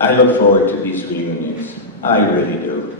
I look forward to these reunions. I really do.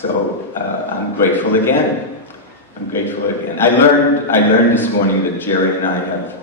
So I'm grateful again. I'm grateful again. I learned this morning that Jerry and I have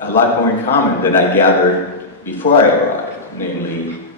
a lot more in common than I gathered before I arrived. Namely,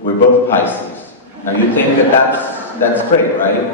we're both Pisces. Now you think that that's great, right?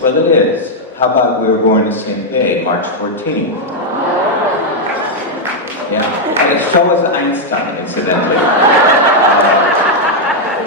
Well, it is. How about we were born the same day, March 14th? Yeah, and so was Einstein, incidentally.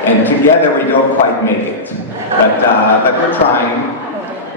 And together we don't quite make it. But we're trying.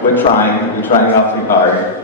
We're trying awfully hard.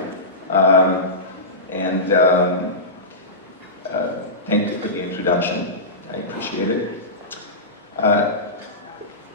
Thank you for the introduction. I appreciate it.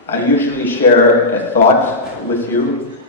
I usually share a thought with you,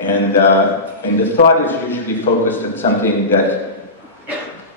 and the thought is usually focused on something that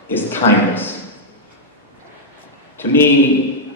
is timeless. To me,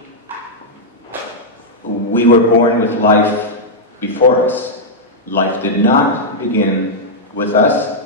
we were born with life before us. Life did not begin with us.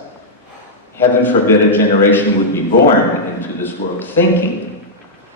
Heaven forbid a generation would be born into this world thinking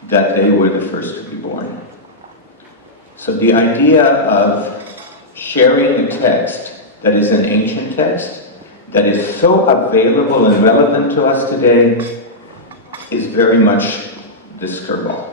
that they were the first to be born. So the idea of sharing a text that is an ancient text, that is so available and relevant to us today, is very much the skirball.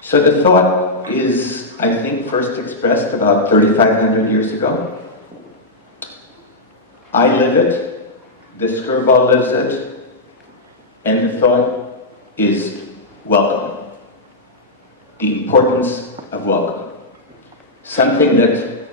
So the thought is, I think, first expressed about 3,500 years ago. I live it, the skirball lives it, and the thought is welcome. The importance of welcome. Something that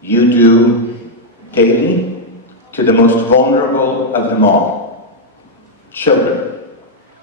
you do daily to the most vulnerable of them all. Children,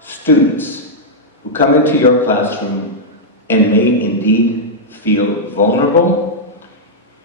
students, who come into your classroom and may indeed feel vulnerable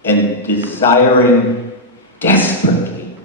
and desiring desperately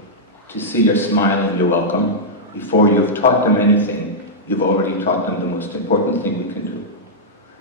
to see your smile and your welcome. Before you've taught them anything, you've already taught them the most important thing we can do.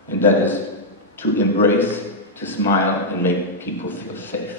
And that is to embrace, to smile, and make people feel safe.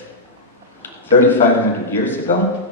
3,500 years ago,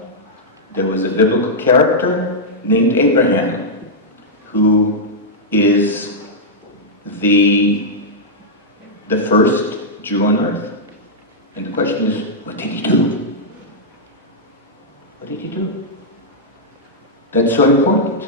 there was a biblical character named Abraham, who is the first Jew on earth. And the question is, what did he do? What did he do? That's so important.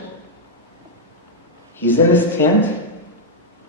He's in his tent.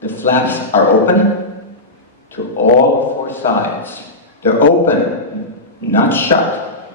The flaps are open to all four sides. They're open, not shut.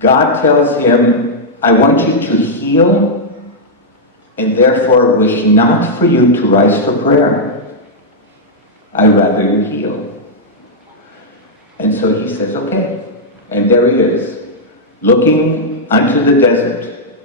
God tells him, I want you to heal, and therefore wish not for you to rise for prayer. I'd rather you heal. And so he says, okay. And there he is, looking unto the desert.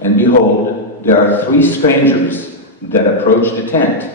And behold, there are 3 strangers that approach the tent.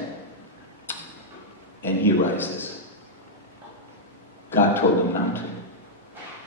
And he rises. God told him not to.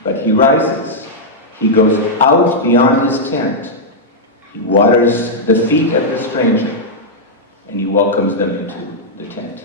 But he rises. He goes out beyond his tent. He waters the feet of the stranger. And he welcomes them into the tent.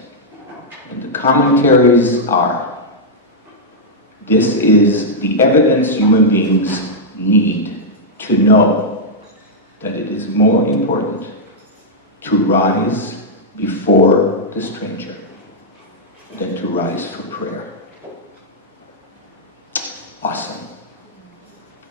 And the commentaries are, this is the evidence human beings need to know that it is more important to rise before the stranger than to rise for prayer. Awesome.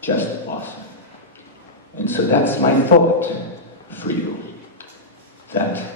Just awesome. And so that's my thought for you. That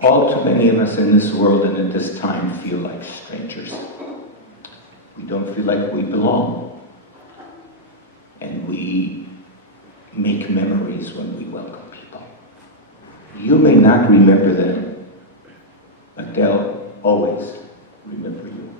all too many of us in this world and at this time feel like strangers. We don't feel like we belong. And we make memories when we welcome people. You may not remember them, but they'll always remember you.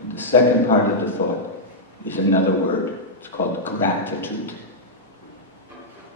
And the second part of the thought is another word. It's called gratitude.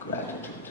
Gratitude.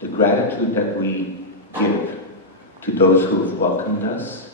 The gratitude that we give to those who have welcomed us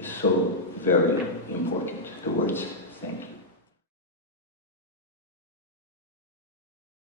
is so very important. The words